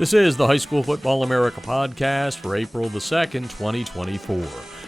This is the High School Football America podcast for April the 2nd, 2024.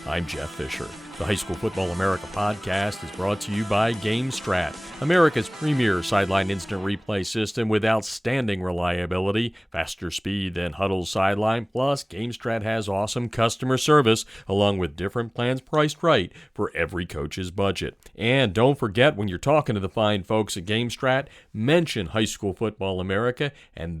I'm Jeff Fisher. The High School Football America podcast is brought to you by GameStrat, America's premier sideline instant replay system with outstanding reliability, faster speed than Huddle's sideline. Plus, GameStrat has awesome customer service along with different plans priced right for every coach's budget. And don't forget, when you're talking to the fine folks at GameStrat, mention High School Football America and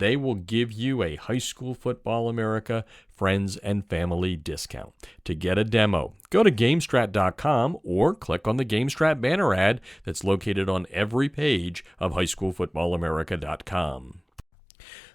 they will give you a High School Football America friends and family discount. To get a demo, go to GameStrat.com or click on the GameStrat banner ad that's located on every page of HighSchoolFootballAmerica.com.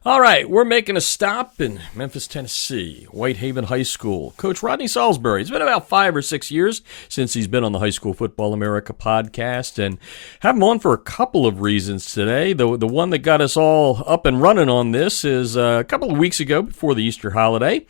All right, we're making a stop in Memphis, Tennessee, Whitehaven High School. Coach Rodney Saulsberry. It's been about 5 or 6 years since he's been on the High School Football America podcast, and have him on for a couple of reasons today. The one that got us all up and running on this is a couple of weeks ago before the Easter holiday.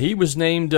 He was named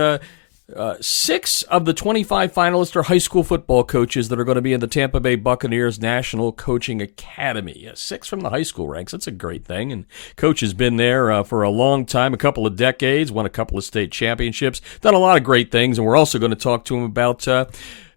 6 of the 25 finalists are high school football coaches that are going to be in the Tampa Bay Buccaneers National Coaching Academy. 6 from the high school ranks. That's a great thing. And Coach has been there for a long time, a couple of decades, won a couple of state championships, done a lot of great things. And we're also going to talk to him about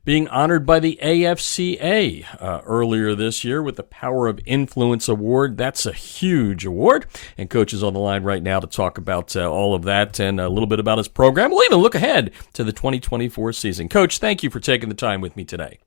being honored by the AFCA earlier this year with the Power of Influence Award. That's a huge award. And Coach is on the line right now to talk about all of that and a little bit about his program. We'll even look ahead to the 2024 season. Coach, thank you for taking the time with me today.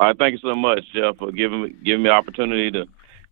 All right, thank you so much, Jeff, for giving me the opportunity to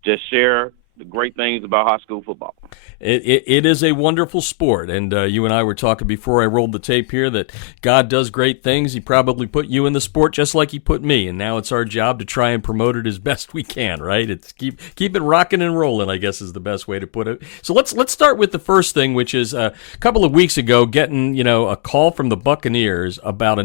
just share the great things about high school football. It is a wonderful sport, and you and I were talking before I rolled the tape here that God does great things. He probably put you in the sport just like he put me, and now it's our job to try and promote it as best we can, right? It's keep it rocking and rolling, I guess is the best way to put it. So let's start with the first thing, which is a couple of weeks ago getting a call from the Buccaneers about a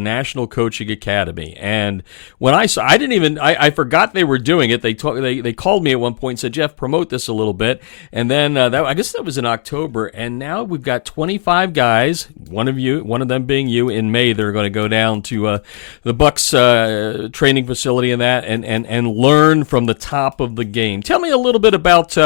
National Coaching Academy, and when I I forgot they were doing it. They called me at one point and said, Jeff, promote this a little bit, and then I guess that was in October, and now we've got 25 guys, one of them being you, in May. They're going to go down to the Bucs training facility and learn from the top of the game. Tell me a little bit about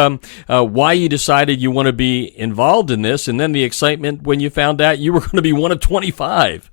why you decided you want to be involved in this, and then the excitement when you found out you were going to be one of 25.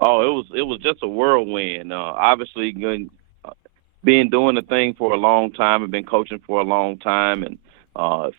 Oh, it was just a whirlwind. Obviously, been doing the thing for a long time and been coaching for a long time and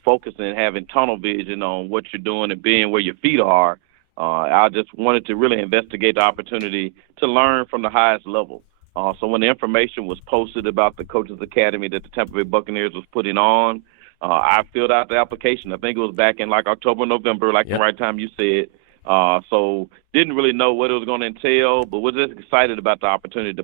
focusing and having tunnel vision on what you're doing and being where your feet are. I just wanted to really investigate the opportunity to learn from the highest level. So when the information was posted about the Coaches Academy that the Tampa Bay Buccaneers was putting on, I filled out the application. I think it was back in like October, November, the right time you said. So didn't really know what it was going to entail, but was just excited about the opportunity to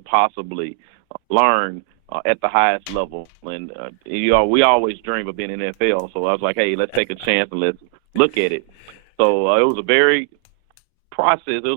possibly learn at the highest level. And, we always dream of being in the NFL. So I was like, hey, let's take a chance and let's look at it. So it was a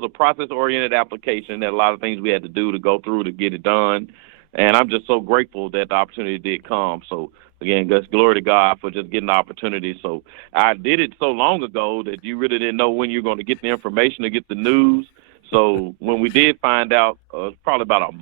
process-oriented application that a lot of things we had to do to go through to get it done. And I'm just so grateful that the opportunity did come. So, again, glory to God for just getting the opportunity. So I did it so long ago that you really didn't know when you were going to get the information or get the news. So when we did find out, it was probably about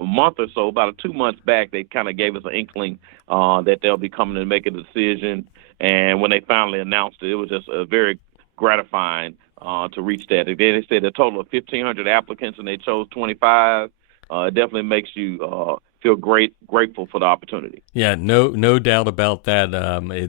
a month or so, about 2 months back, they kind of gave us an inkling that they'll be coming and making a decision. And when they finally announced it, it was just very gratifying to reach that. And then they said a total of 1,500 applicants, and they chose 25. It definitely makes you feel grateful for the opportunity. Yeah, no doubt about that.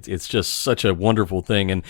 It's just such a wonderful thing, and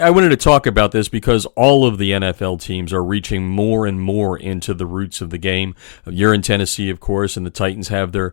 I wanted to talk about this because all of the NFL teams are reaching more and more into the roots of the game. You're in Tennessee, of course, and the Titans have their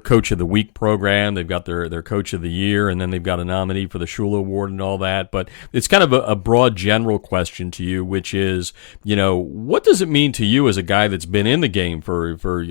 Coach of the Week program. They've got their Coach of the Year, and then they've got a nominee for the Shula Award and all that. But it's kind of a broad, general question to you, which is, what does it mean to you as a guy that's been in the game for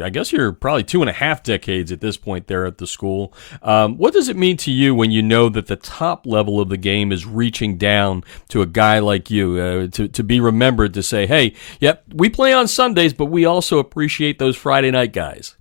I guess you're probably 2.5 decades at this point there at the school. What does it mean to you when you know that the top level of the game is reaching down to a guy like you to be remembered to say, hey, yep, we play on Sundays, but we also appreciate those Friday night guys?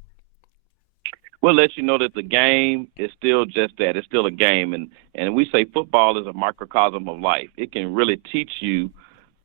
Well, let you know that the game is still just that. It's still a game. And we say football is a microcosm of life. It can really teach you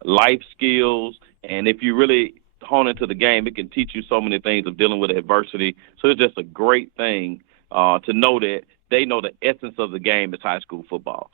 life skills. And if you really hone into the game, it can teach you so many things of dealing with adversity. So it's just a great thing to know that they know the essence of the game is high school football.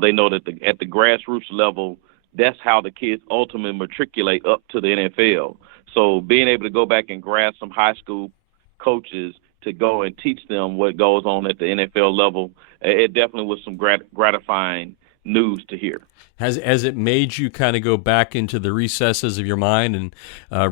They know that at the grassroots level, that's how the kids ultimately matriculate up to the NFL. So being able to go back and grab some high school coaches to go and teach them what goes on at the NFL level, it definitely was some gratifying news to hear. Has it made you kind of go back into the recesses of your mind and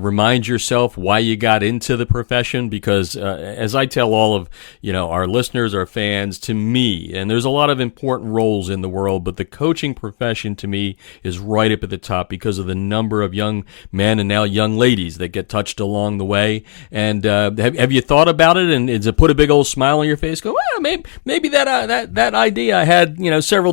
remind yourself why you got into the profession? Because as I tell all of our listeners, our fans, to me, and there's a lot of important roles in the world, but the coaching profession to me is right up at the top because of the number of young men and now young ladies that get touched along the way. And have you thought about it? And does it put a big old smile on your face? Go, well, maybe that idea I had several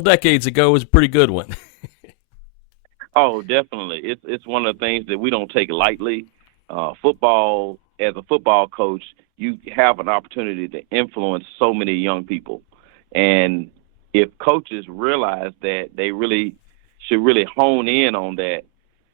decades ago was a pretty good one. Oh, definitely. It's one of the things that we don't take lightly. Football, as a football coach, you have an opportunity to influence so many young people. And if coaches realize that, they really should really hone in on that,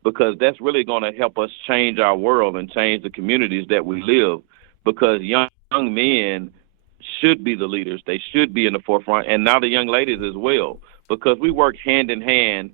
because that's really going to help us change our world and change the communities that we live, because young men should be the leaders. They should be in the forefront, and now the young ladies as well, because we work hand in hand,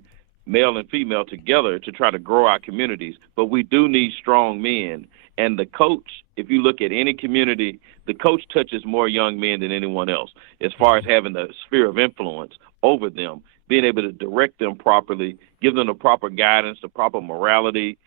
male and female, together to try to grow our communities. But we do need strong men. And the coach, if you look at any community, the coach touches more young men than anyone else as far as having the sphere of influence over them, being able to direct them properly, give them the proper guidance, the proper morality,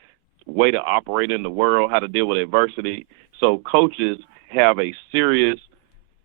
way to operate in the world, how to deal with adversity. So coaches have a serious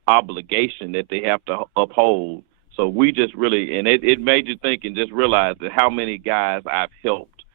obligation that they have to uphold. So we just really, and it made you think and just realize that how many guys I've helped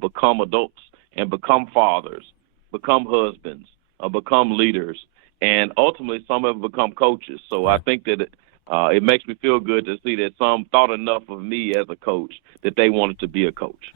become adults and become fathers, become husbands, become leaders, and ultimately some have become coaches. So I think that it makes me feel good to see that some thought enough of me as a coach that they wanted to be a coach.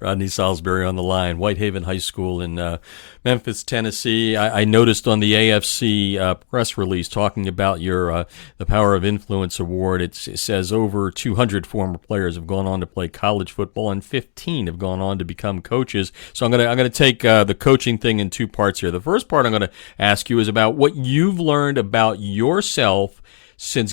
Rodney Saulsberry on the line, Whitehaven High School in Memphis, Tennessee. I noticed on the AFC press release talking about your the Power of Influence Award, it says over 200 former players have gone on to play college football and 15 have gone on to become coaches. So I'm gonna take the coaching thing in two parts here. The first part I'm going to ask you is about what you've learned about yourself since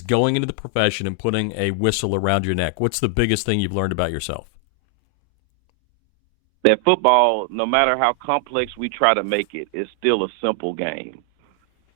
going into the profession and putting a whistle around your neck. What's the biggest thing you've learned about yourself? That football, no matter how complex we try to make it, is still a simple game.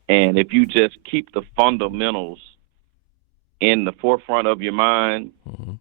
And if you just keep the fundamentals in the forefront of your mind,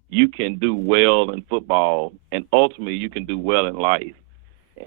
you can do well in football, and ultimately you can do well in life.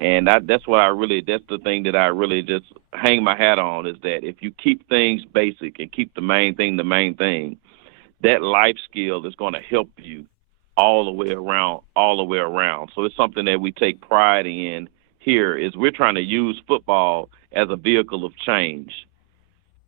And that's the thing that I really just hang my hat on, is that if you keep things basic and keep the main thing, that life skill is going to help you all the way around. So it's something that we take pride in here, is we're trying to use football as a vehicle of change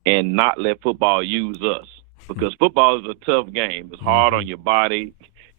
and not let football use us, because football is a tough game. It's hard on your body.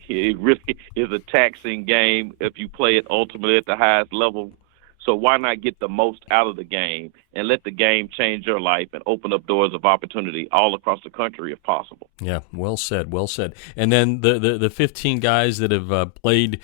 It really is a taxing game if you play it ultimately at the highest level. So why not get the most out of the game and let the game change your life and open up doors of opportunity all across the country if possible? Yeah, well said, well said. And then the 15 guys that have played,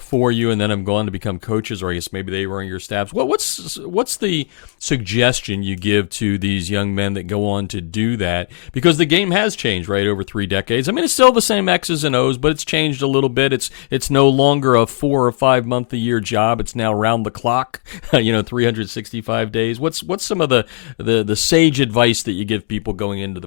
for you and then have gone to become coaches, or I guess maybe they were on your staffs. What's the suggestion you give to these young men that go on to do that? Because the game has changed, right, over 3 decades. I mean, it's still the same X's and O's, but it's changed a little bit. It's no longer a 4 or 5 month a year job. It's now round the clock. 365 days. What's some of the sage advice that you give people going into the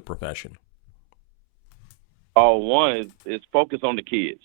profession? One is focus on the kids.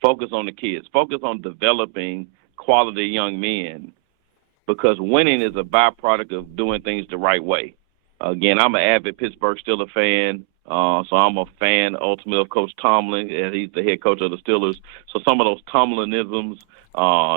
Focus on developing quality young men, because winning is a byproduct of doing things the right way. Again, I'm an avid Pittsburgh Steelers fan. So I'm a fan ultimately of Coach Tomlin, and he's the head coach of the Steelers. So some of those Tomlinisms,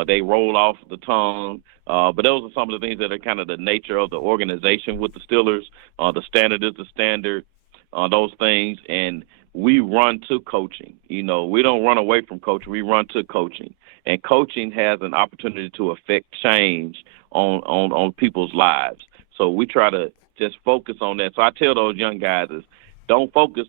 they roll off the tongue. But those are some of the things that are kind of the nature of the organization with the Steelers. The standard is the standard, those things. And we run to coaching. We don't run away from coaching. We run to coaching. And coaching has an opportunity to affect change on people's lives. So we try to just focus on that. So I tell those young guys is, don't focus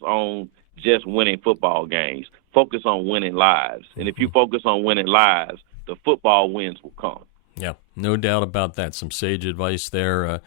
on just winning football games. Focus on winning lives. And if you focus on winning lives, the football wins will come. Yeah, no doubt about that. Some sage advice there.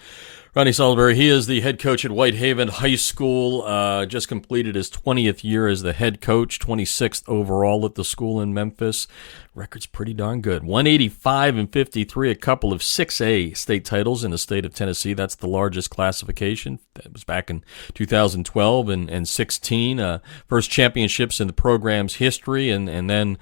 Rodney Saulsberry, he is the head coach at Whitehaven High School, just completed his 20th year as the head coach, 26th overall at the school in Memphis. Record's pretty darn good. 185-53, a couple of 6A state titles in the state of Tennessee. That's the largest classification. That was back in 2012 and 16. First championships in the program's history, and then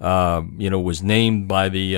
was named by the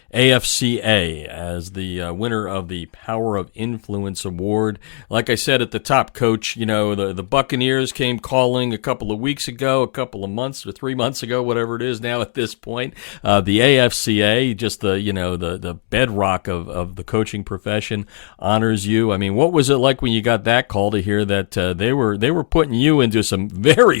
AFCA as the winner of the Power of Influence Award. Like I said at the top, Coach, the Buccaneers came calling a couple of weeks ago, a couple of months or 3 months ago, whatever it is now at this point. The AFCA, just the bedrock of the coaching profession, honors you. I mean, what was it like when you got that call to hear that they were putting you into some very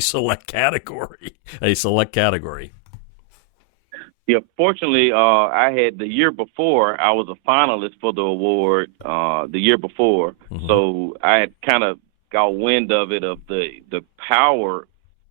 select category, a select category? Yeah, fortunately, I had the year before, I was a finalist for the award the year before. Mm-hmm. So I had kind of got wind of it, of the power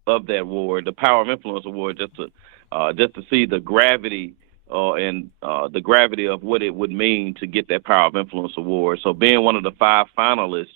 of that award, the Power of Influence Award, just to see the gravity and the gravity of what it would mean to get that Power of Influence Award. So being one of the 5 finalists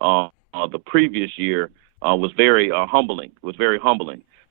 the previous year was very humbling.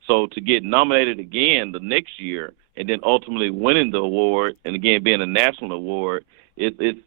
So to get nominated again the next year and then ultimately winning the award, and again being a national award, it's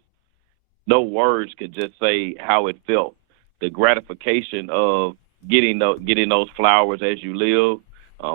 no words could just say how it felt. The gratification of getting those flowers as you live.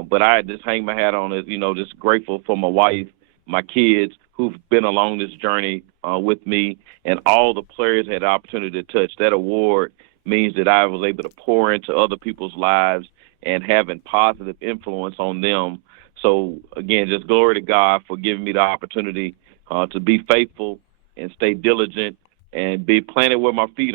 But I just hang my hat on it, just grateful for my wife, my kids who've been along this journey with me, and all the players had the opportunity to touch. That award means that I was able to pour into other people's lives and having positive influence on them. So, again, just glory to God for giving me the opportunity to be faithful and stay diligent and be planted where my feet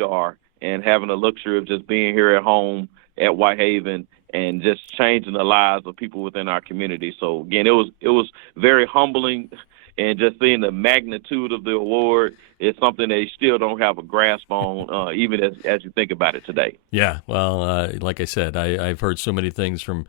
are, and having the luxury of just being here at home at Whitehaven and just changing the lives of people within our community. So, again, it was very humbling, and just seeing the magnitude of the award is something they still don't have a grasp on, even as you think about it today. Yeah, well, like I said, I've heard so many things from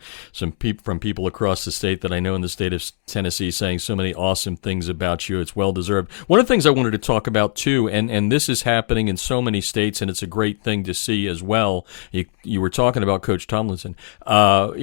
people across the state that I know in the state of Tennessee saying so many awesome things about you. It's well deserved. One of the things I wanted to talk about too, and this is happening in so many states, and it's a great thing to see as well. You were talking about Coach Tomlinson. Coach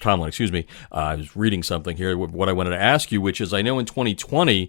Tomlin, excuse me. I was reading something here. What I wanted to ask you, which is, I know in 2020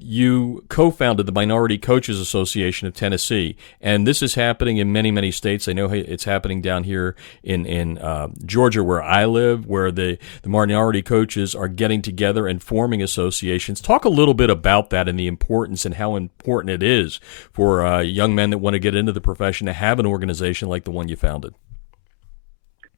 you co-founded the Minority Coaches Association of Tennessee, and this is happening in many, many states. I know it's happening down here in Georgia, where I live, where the minority coaches are getting together and forming associations. Talk a little bit about that and the importance and how important it is for young men that want to get into the profession to have an organization like the one you founded.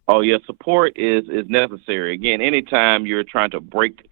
Oh, yeah, support is necessary. Again, anytime you're trying to break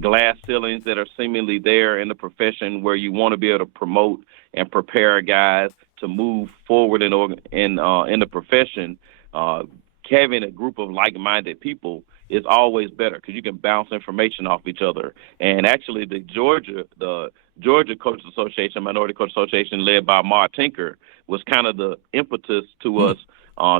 glass ceilings that are seemingly there in the profession, where you want to be able to promote and prepare guys to move forward in the profession, having a group of like-minded people is always better, because you can bounce information off each other. And actually, the Georgia Coaches Association, Minority Coaches Association, led by Ma Tinker, was kind of the impetus to us,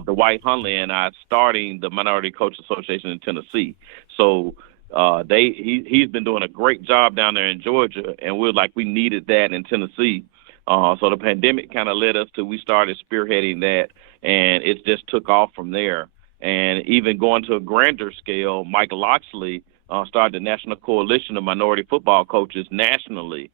Dwight Hunley and I, starting the Minority Coaches Association in Tennessee. So he's been doing a great job down there in Georgia, and we needed that in Tennessee. So the pandemic kind of led us to, we started spearheading that, and it just took off from there. And even going to a grander scale, Mike Loxley started the National Coalition of Minority Football Coaches nationally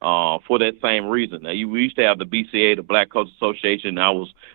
for that same reason. Now, we used to have the BCA, the Black Coaches Association.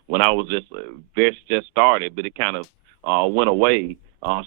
When I was just started, but it kind of went away.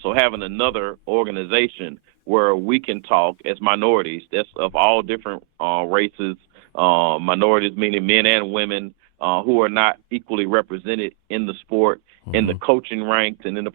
So having another organization where we can talk as minorities, that's of all different races, minorities meaning men and women, who are not equally represented in the sport, in the coaching ranks and in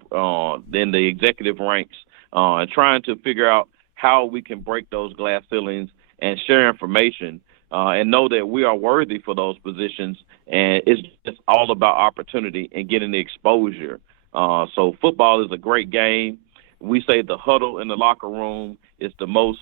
the executive ranks, and trying to figure out how we can break those glass ceilings and share information, and know that we are worthy for those positions. And it's just all about opportunity and getting the exposure. So football is a great game. We say the huddle in the locker room is the most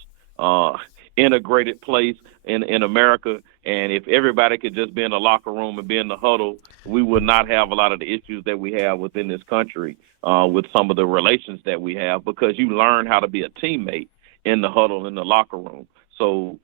integrated place in America. And if everybody could just be in the locker room and be in the huddle, we would not have a lot of the issues that we have within this country with some of the relations that we have, because you learn how to be a teammate in the huddle, in the locker room. So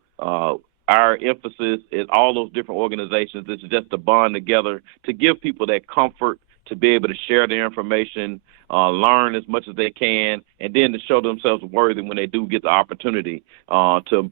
our emphasis at all those different organizations is just to bond together, to give people that comfort, to be able to share their information, learn as much as they can, and then to show themselves worthy when they do get the opportunity to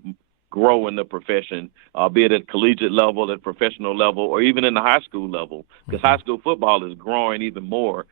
grow in the profession, be it at collegiate level, at professional level, or even in the high school level, because high school football is growing even more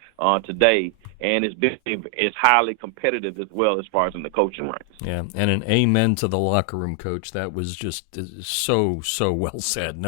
today, and it's highly competitive as well as far as in the coaching ranks. Yeah, and an amen to the locker room, Coach. That was just so well said.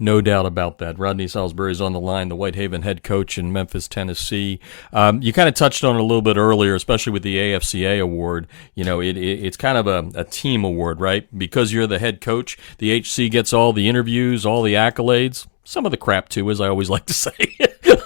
No doubt about that. Rodney Saulsberry is on the line, the Whitehaven head coach in Memphis, Tennessee. You kind of touched on it a little bit earlier, especially with the AFCA award. It's kind of a team award, right? Because you're the head coach, the HC gets all the interviews, all the accolades. Some of the crap too, as I always like to say,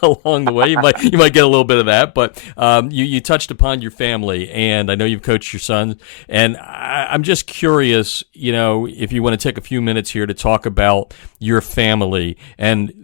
along the way. You might get a little bit of that, but you touched upon your family, and I know you've coached your son, and I'm just curious, if you want to take a few minutes here to talk about your family, and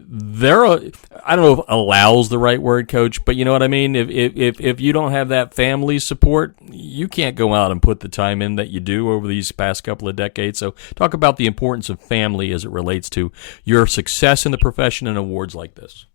I don't know if allows the right word, Coach, but you know what I mean? If you don't have that family support, you can't go out and put the time in that you do over these past couple of decades. So talk about the importance of family as it relates to your success in the profession and awards like this.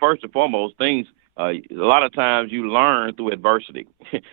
First and foremost, a lot of times you learn through adversity,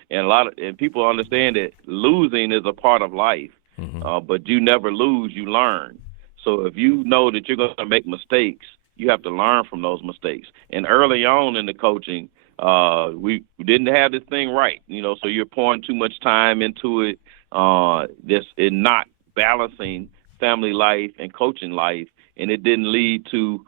and people understand that losing is a part of life, but you never lose, you learn. So if you know that you're going to make mistakes, you have to learn from those mistakes. And early on in the coaching, we didn't have this thing right, so you're pouring too much time into it, and not balancing family life and coaching life, and it didn't lead to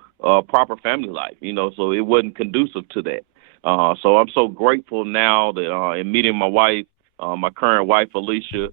proper family life, so it wasn't conducive to that. So I'm so grateful now that in meeting my wife, my current wife, Alicia,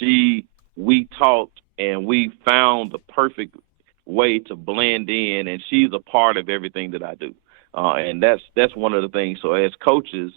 we talked and we found the perfect way to blend in, and she's a part of everything that I do. And that's one of the things. So as coaches,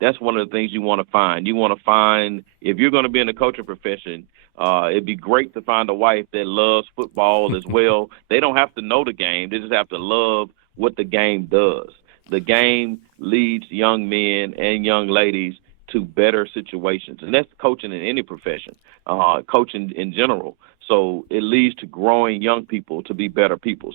that's one of the things you want to find. You want to find, if you're going to be in the coaching profession, it'd be great to find a wife that loves football as well. They don't have to know the game. They just have to love what the game does. The game leads young men and young ladies to better situations. And that's coaching in any profession, coaching in general. So it leads to growing young people to be better people.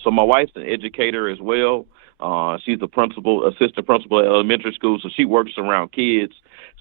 So my wife's an educator as well. She's assistant principal at elementary school, so she works around kids.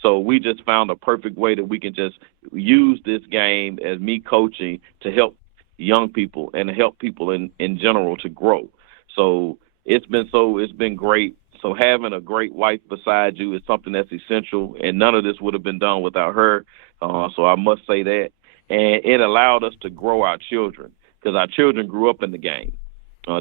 So we just found a perfect way that we can just use this game as me coaching to help young people and to help people in general to grow. So it's been great. So having a great wife beside you is something that's essential, and none of this would have been done without her. So I must say that. And it allowed us to grow our children, because our children grew up in the game.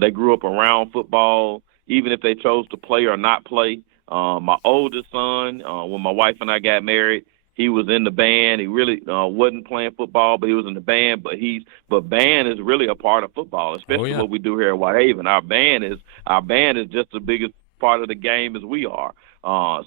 They grew up around football, even if they chose to play or not play. My oldest son, when my wife and I got married, he was in the band. He really wasn't playing football, but he was in the band. But band is really a part of football, especially what we do here at Whitehaven. Our band is just the biggest part of the game as we are.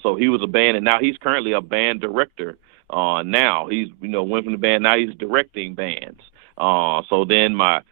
So he was a band, and now he's currently a band director. Now he's went from the band. Now he's directing bands. So then my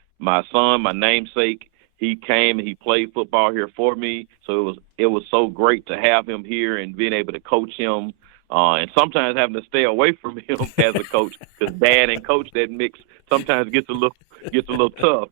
son, my namesake, he came and he played football here for me. So it was so great to have him here and being able to coach him. And sometimes having to stay away from him as a coach, because dad and coach, that mix sometimes gets a little tough.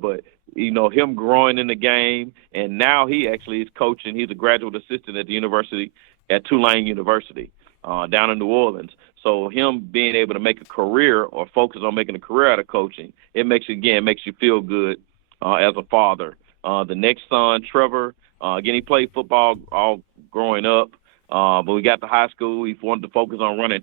But him growing in the game, and now he actually is coaching. He's a graduate assistant at Tulane University down in New Orleans. So him being able to make a career or focus on making a career out of coaching, it makes you feel good as a father. The next son, Trevor, again, he played football all growing up. But we got to high school. He wanted to focus on running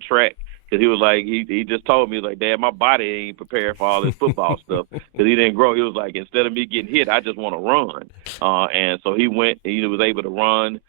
track, because he was like, he just told me, he was like, Dad, my body ain't prepared for all this football stuff, because he didn't grow. He was like, instead of me getting hit, I just want to run. And so he was able to run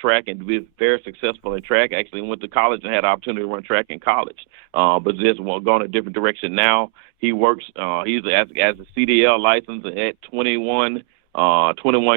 track and be very successful in track. Actually went to college and had the opportunity to run track in college, but just going a different direction now. He works, he's as a CDL license at 21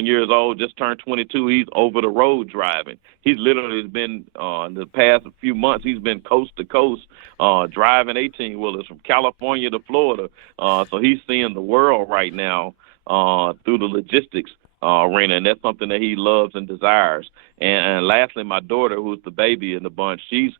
years old, just turned 22. He's over the road driving. He's literally been, in the past few months, he's been coast to coast, driving 18-wheelers from California to Florida. So he's seeing the world right now through the logistics arena, and that's something that he loves and desires. And lastly, my daughter, who's the baby in the bunch, she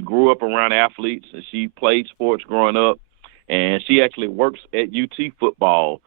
grew up around athletes, and she played sports growing up. and she actually works at UT football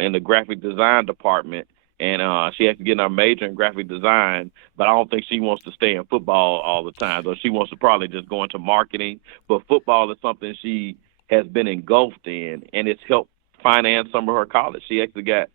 in the graphic design department. And she has to get her major in graphic design, but I don't think she wants to stay in football all the time. So she wants to probably just go into marketing. But football is something she has been engulfed in, and it's helped finance some of her college. She actually got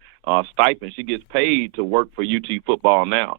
stipend. She gets paid to work for UT football now.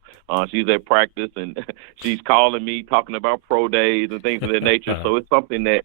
She's at practice, and she's calling me, talking about pro days and things of that nature. So it's something that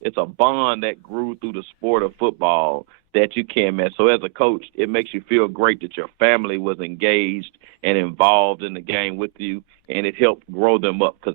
it's a bond that grew through the sport of football that you can't miss. So as a coach, it makes you feel great that your family was engaged and involved in the game with you, and it helped grow them up. Because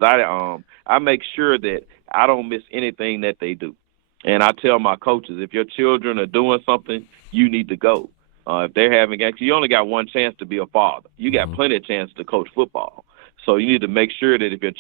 I make sure that I don't miss anything that they do. And I tell my coaches, if your children are doing something, you need to go. If they're having games, you only got one chance to be a father. You got plenty of chance to coach football. So you need to make sure that if your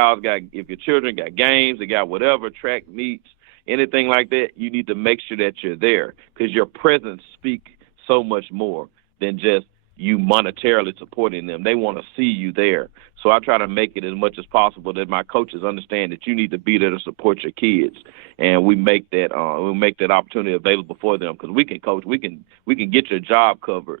children got games, they got whatever, track meets, anything like that, you need to make sure that you're there, because your presence speaks so much more than just you monetarily supporting them. They want to see you there. So I try to make it as much as possible that my coaches understand that you need to be there to support your kids, and we make that opportunity available for them, because we can coach, we can get your job covered,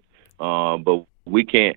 but we can't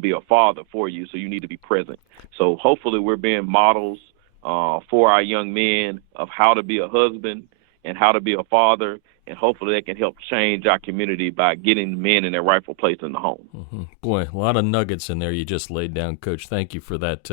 be a father for you. So you need to be present. So hopefully we're being models for our young men of how to be a husband and how to be a father, and hopefully that can help change our community by getting men in their rightful place in the home. Mm-hmm. Boy, a lot of nuggets in there you just laid down, Coach. Thank you for that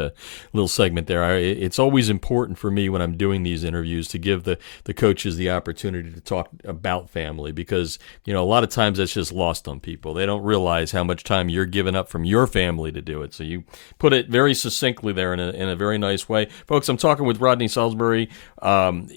little segment there. It's always important for me when I'm doing these interviews to give the coaches the opportunity to talk about family, because, a lot of times that's just lost on people. They don't realize how much time you're giving up from your family to do it. So you put it very succinctly there in a very nice way. Folks, I'm talking with Rodney Saulsberry.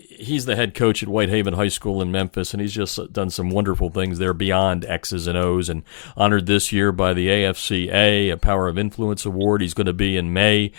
He's the head coach at Whitehaven High School in Memphis, and he's just done some wonderful things there beyond X's and O's, and honored this year by the AFCA, a Power of Influence Award. He's going to be in May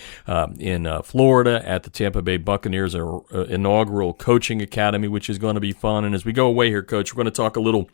in Florida at the Tampa Bay Buccaneers inaugural coaching academy, which is going to be fun. And as we go away here, Coach, we're going to talk a little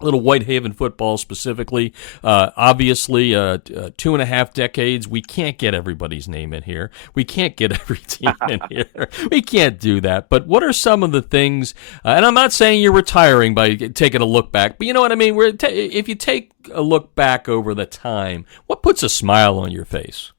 Whitehaven football specifically. Obviously, 2.5 decades. We can't get everybody's name in here. We can't get every team in here. We can't do that. But what are some of the things, and I'm not saying you're retiring by taking a look back, but you know what I mean? If you take a look back over the time, what puts a smile on your face?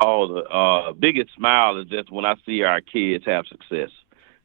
Oh, the biggest smile is just when I see our kids have success.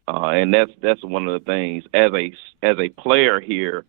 And that's one of the things. As a player here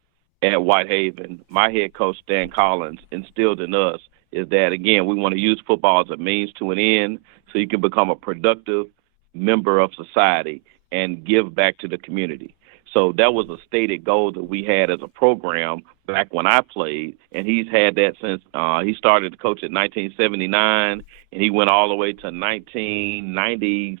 at Whitehaven, my head coach, Stan Collins, instilled in us is that, again, we want to use football as a means to an end so you can become a productive member of society and give back to the community. So that was a stated goal that we had as a program back when I played, and he's had that since he started to coach in 1979, and he went all the way to 1994.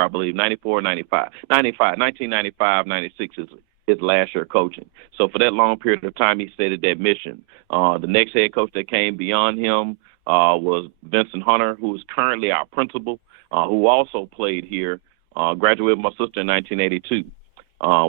I believe, 94, 95. 1995, 96 is his last year coaching. So for that long period of time, he stated that mission. The next head coach that came beyond him was Vincent Hunter, who is currently our principal, who also played here, graduated with my sister in 1982.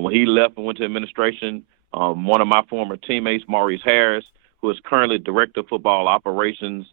When he left and went to administration, one of my former teammates, Maurice Harris, who is currently Director of Football Operations,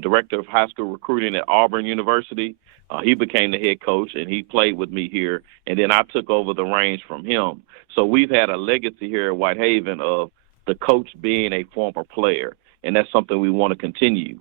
Director of High School Recruiting at Auburn University, he became the head coach, and he played with me here, and then I took over the reins from him. So we've had a legacy here at Whitehaven of the coach being a former player, and that's something we want to continue.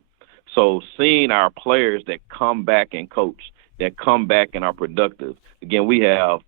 So seeing our players that come back and coach, that come back and are productive. Again, we have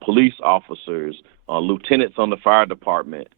police officers, lieutenants on the fire department,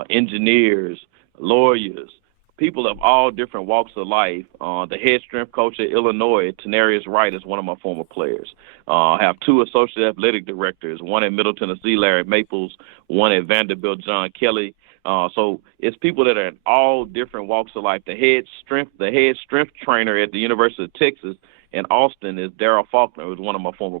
engineers, lawyers, people of all different walks of life. The head strength coach at Illinois, Tenarius Wright, is one of my former players. I have 2 associate athletic directors, one at Middle Tennessee, Larry Maples, one at Vanderbilt, John Kelly. So it's people that are in all different walks of life. The head strength trainer at the University of Texas in Austin is Darryl Faulkner, who's one of my former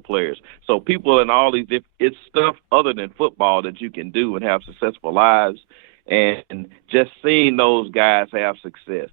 players. So people in all these it's stuff other than football that you can do and have successful lives. And just seeing those guys have success.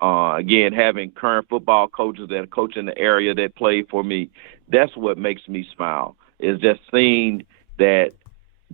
Again, having current football coaches that coach in the area that play for me, that's what makes me smile, is just seeing that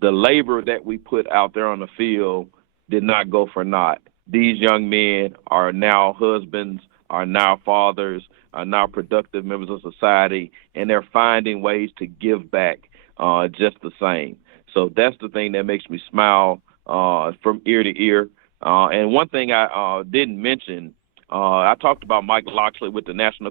the labor that we put out there on the field did not go for naught. These young men are now husbands, are now fathers, are now productive members of society, and they're finding ways to give back just the same. So that's the thing that makes me smile from ear to ear. And one thing I didn't mention, I talked about Mike Loxley with the National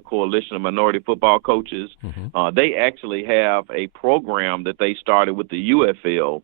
Coalition of Minority Football Coaches. Mm-hmm. They actually have a program that they started with the UFL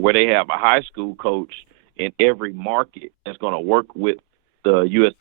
where they have a high school coach in every market that's going to work with the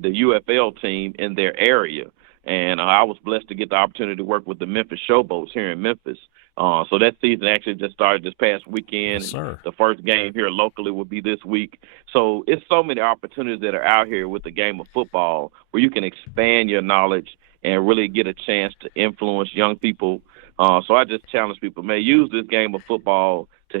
UFL team in their area. And I was blessed to get the opportunity to work with the Memphis Showboats here in Memphis. So that season actually just started this past weekend. Yes, sir. The first game here locally will be this week. So it's so many opportunities that are out here with the game of football where you can expand your knowledge and really get a chance to influence young people. So I just challenge people, man, use this game of football to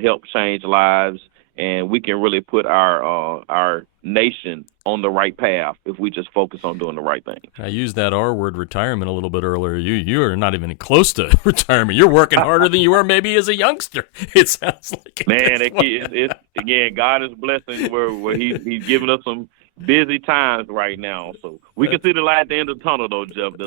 help change lives, and we can really put our nation on the right path if we just focus on doing the right thing. I used that R word, retirement, a little bit earlier. You are not even close to retirement. You're working harder than you were maybe as a youngster. It sounds like. Man, it's again, God is blessing where he's giving us some busy times right now. So we can see the light at the end of the tunnel, though, Jeff. The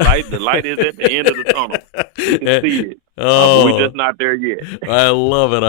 light is at the end of the tunnel. We can see it. But we're just not there yet. I love it.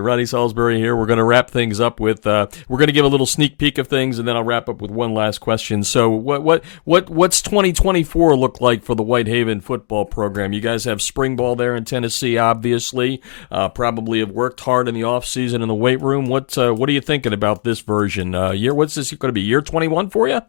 Rodney Saulsberry here. We're going to wrap things up with. We're going to give a little sneak peek of things, and then I'll wrap up with one last question. So, what's 2024 look like for the Whitehaven football program? You guys have spring ball there in Tennessee, obviously. Probably have worked hard in the off season in the weight room. What are you thinking about this version? What's this going to be? Year 21 for you?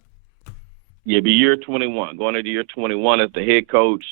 Yeah, be year 21. Going into year 21 as the head coach.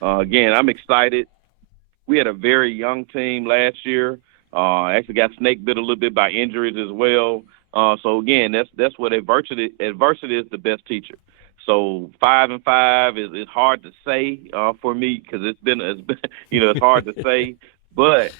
Again, I'm excited. We had a very young team last year. Actually got snake bit a little bit by injuries as well. So again, that's what adversity is the best teacher. So 5-5 is hard to say for me because it's been it's hard to say, but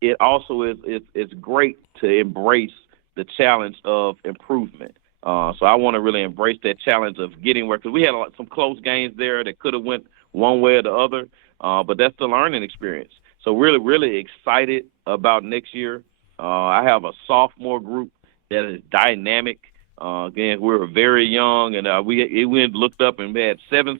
it also it's great to embrace the challenge of improvement. So I want to really embrace that challenge of getting where, because we had some close games there that could have went one way or the other. But that's the learning experience. So really, really excited about next year. I have a sophomore group that is dynamic. Again, we were very young, and we went looked up and we had 7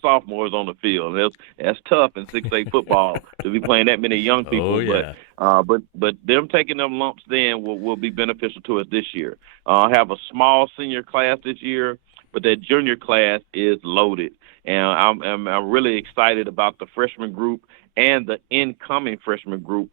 sophomores on the field. That's tough in 6A football to be playing that many young people. Oh, yeah. But them taking them lumps then will be beneficial to us this year. I have a small senior class this year, but that junior class is loaded. And I'm really excited about the freshman group and the incoming freshman group.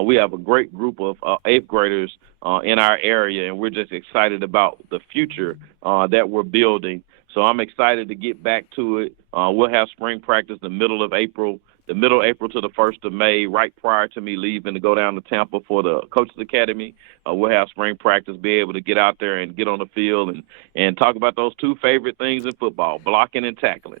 We have a great group of 8th graders in our area, and we're just excited about the future that we're building. So I'm excited to get back to it. We'll have spring practice the middle of April to the 1st of May, right prior to me leaving to go down to Tampa for the Coaches Academy. We'll have spring practice, be able to get out there and get on the field and talk about those 2 favorite things in football, blocking and tackling.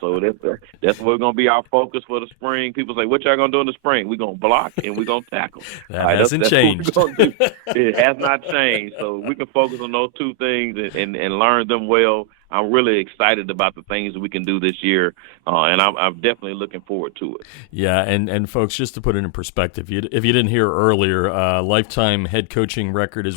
So that's what's going to be our focus for the spring. People say, what y'all going to do in the spring? We're going to block and we're going to tackle. That hasn't changed. It has not changed. So we can focus on those 2 things and learn them well. I'm really excited about the things we can do this year, and I'm definitely looking forward to it. Yeah, and folks, just to put it in perspective, if you didn't hear earlier, lifetime head coaching record is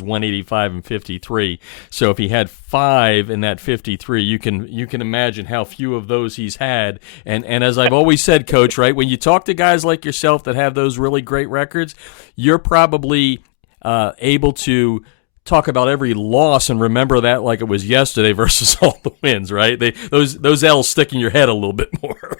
185 and 53. So if he had 5 in that 53, you can imagine how few of those he's had. And as I've always said, Coach, right, when you talk to guys like yourself that have those really great records, you're probably able to talk about every loss and remember that like it was yesterday versus all the wins, right? Those L's stick in your head a little bit more.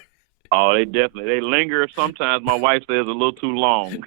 Oh, they linger sometimes. My wife says a little too long.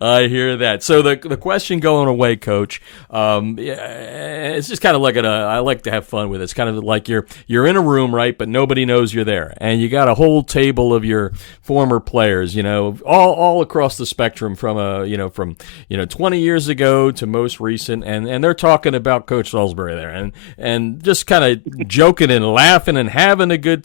I hear that. So the question going away, Coach, it's just kind of like I like to have fun with it. It's kind of like you're in a room, right, but nobody knows you're there, and you got a whole table of your former players, all across the spectrum from 20 years ago to most recent, and they're talking about Coach Saulsberry there, and just kind of joking and laughing and having a good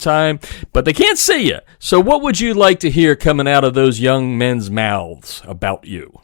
time, but they can't see you. So what would you like to hear coming out of those young men's mouths about you?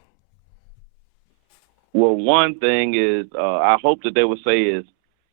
Well, one thing is I hope that they would say is,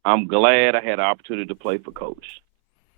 I'm glad I had an opportunity to play for Coach.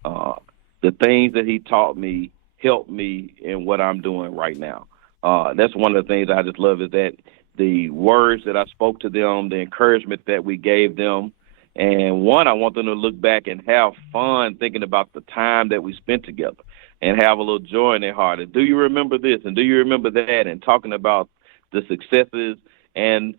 The things that he taught me helped me in what I'm doing right now. That's one of the things I just love is that the words that I spoke to them, the encouragement that we gave them, and I want them to look back and have fun thinking about the time that we spent together. and have a little joy in their heart. And do you remember this? And do you remember that? And talking about the successes and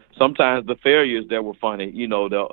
sometimes the failures that were funny,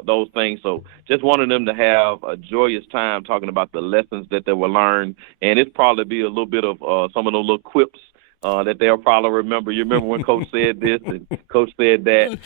those things. So just wanted them to have a joyous time talking about the lessons that they will learn. And it's probably be a little bit of some of those little quips that they'll probably remember. You remember when Coach said this and Coach said that,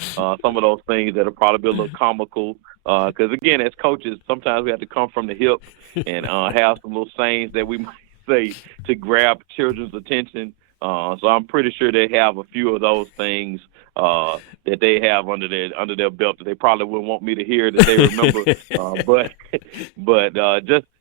some of those things that'll probably be a little comical. Because, again, as coaches, sometimes we have to come from the hip and have some little sayings that we might say to grab children's attention. So I'm pretty sure they have a few of those things that they have under their belt that they probably wouldn't want me to hear that they remember. But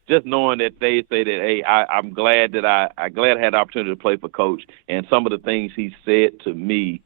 just knowing that they say that, hey, I'm glad that I had the opportunity to play for Coach, and some of the things he said to me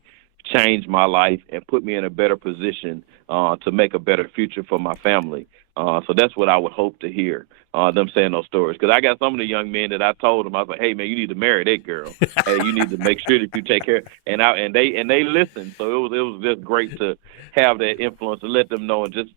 changed my life and put me in a better position to make a better future for my family. So that's what I would hope to hear, them saying those stories. Because I got some of the young men that I told them, I was like, hey, man, you need to marry that girl. Hey, you need to make sure that you take care. And they listened. So it was just great to have that influence and let them know, and just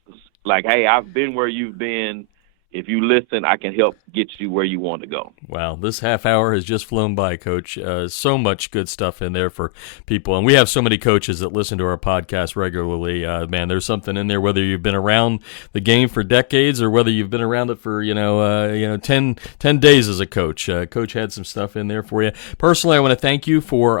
like, hey, I've been where you've been. If you listen, I can help get you where you want to go. Wow, this half hour has just flown by, Coach. So much good stuff in there for people. And we have so many coaches that listen to our podcast regularly. Man, there's something in there, whether you've been around the game for decades or whether you've been around it for, 10 days as a coach. Coach had some stuff in there for you. Personally, I want to thank you for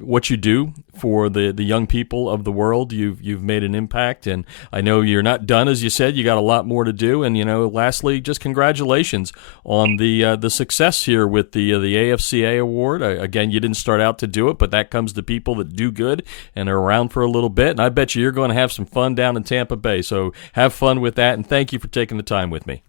what you do for the young people of the world. You've made an impact, and I know you're not done, as you said. You got a lot more to do. And, lastly, just congratulations on the success here with the AFCA award. Again, you didn't start out to do it, but that comes to people that do good and are around for a little bit. And I bet you're going to have some fun down in Tampa Bay. So have fun with that, and thank you for taking the time with me.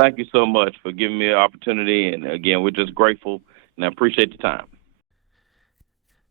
Thank you so much for giving me an opportunity. And, again, we're just grateful, and I appreciate the time.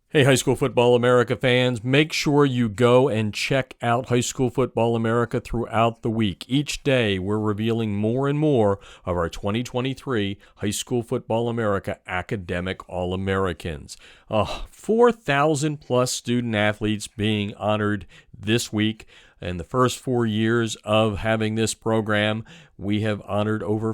Hey, High School Football America fans, make sure you go and check out High School Football America throughout the week. Each day, we're revealing more and more of our 2023 High School Football America Academic All-Americans. 4,000 plus student athletes being honored this week. In the first 4 years of having this program, we have honored over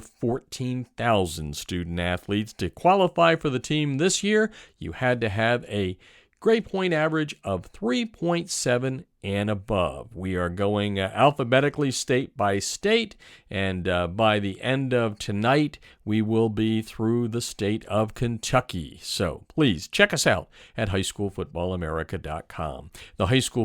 14,000 student athletes. To qualify for the team this year, you had to have a grade point average of 3.7 and above. We are going alphabetically state by state, and by the end of tonight, we will be through the state of Kentucky. So please check us out at highschoolfootballamerica.com. The High School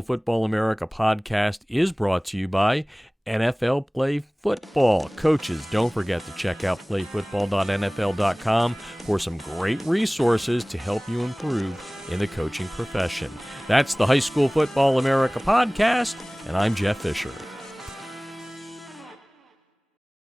Football America podcast is brought to you by NFL Play Football. Coaches, don't forget to check out playfootball.nfl.com for some great resources to help you improve in the coaching profession. That's the High School Football America podcast, and I'm Jeff Fisher.